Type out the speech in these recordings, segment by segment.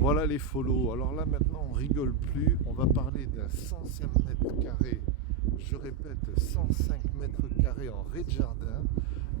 Voilà les follow. Alors là maintenant on rigole plus. On va parler d'un 105 mètres carrés. Je répète, 105 mètres carrés en rez-de-jardin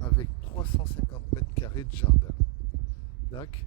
avec 350 mètres carrés de jardin. Dac.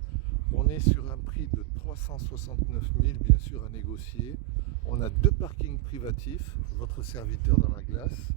On est sur un prix de 369 000, bien sûr à négocier. On a deux parkings privatifs, votre serviteur dans la glace.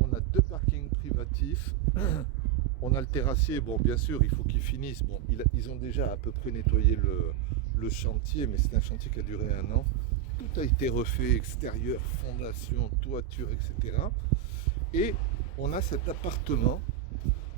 On a deux parkings privatifs. On a le terrassier, bon bien sûr il faut qu'ils finissent, bon ils ont déjà à peu près nettoyé le chantier, mais c'est un chantier qui a duré 1 an. Tout a été refait, extérieur, fondation, toiture, etc. Et on a cet appartement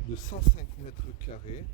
de 105 mètres carrés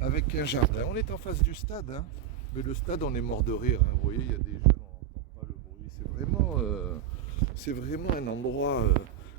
avec un jardin. On est en face du stade, hein, mais le stade on est mort de rire, hein. Vous voyez il y a des jeunes, on n'entend pas le bruit, c'est vraiment un endroit...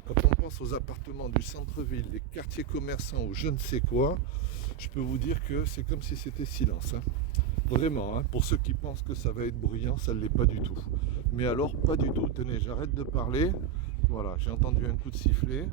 Quand on pense aux appartements du centre-ville, des quartiers commerçants ou je ne sais quoi, je peux vous dire que c'est comme si c'était silence. Hein. Vraiment, hein. Pour ceux qui pensent que ça va être bruyant, ça ne l'est pas du tout. Mais alors, pas du tout. Tenez, j'arrête de parler. Voilà, j'ai entendu un coup de sifflet.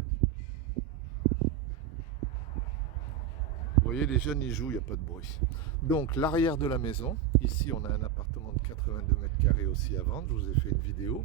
Vous voyez, les jeunes, ils jouent, il n'y a pas de bruit. Donc, l'arrière de la maison. Ici, on a un appartement de 82 mètres carrés aussi à vendre. Je vous ai fait une vidéo.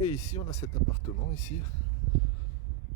Et ici, on a cet appartement, ici.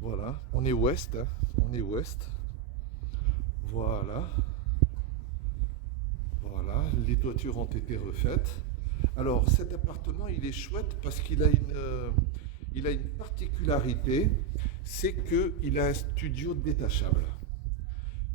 Voilà, on est ouest, hein, on est ouest. Voilà. Voilà, les toitures ont été refaites. Alors cet appartement, il est chouette parce il a une particularité, c'est qu'il a un studio détachable.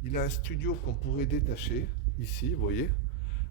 Il a un studio qu'on pourrait détacher, ici, vous voyez,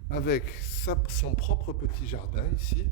avec son propre petit jardin, ici,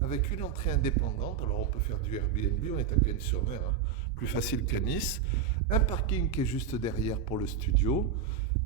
avec une entrée indépendante. Alors on peut faire du Airbnb, on est à Cagnes-sur-Mer, hein, plus facile qu'à Nice. Un parking qui est juste derrière pour le studio.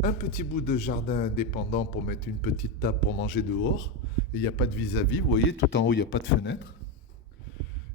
Un petit bout de jardin indépendant pour mettre une petite table pour manger dehors. Et il n'y a pas de vis-à-vis, vous voyez, tout en haut il n'y a pas de fenêtre.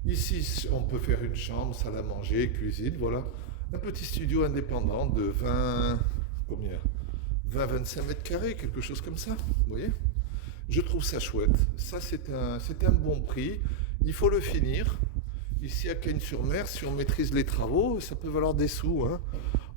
Ici on peut faire une chambre, salle à manger, cuisine, voilà. Un petit studio indépendant de 20-25 mètres carrés, quelque chose comme ça, vous voyez. Je trouve ça chouette. Ça, c'est un bon prix. Il faut le finir. Ici, à Cagnes-sur-Mer, si on maîtrise les travaux, ça peut valoir des sous. Hein.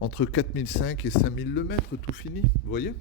Entre 4005 et 5000 le mètre, tout fini. Vous voyez?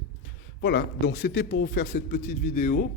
Voilà. Donc, c'était pour vous faire cette petite vidéo.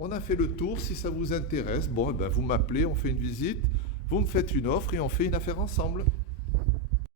On a fait le tour. Si ça vous intéresse, bon, eh ben, vous m'appelez, on fait une visite. Vous me faites une offre et on fait une affaire ensemble.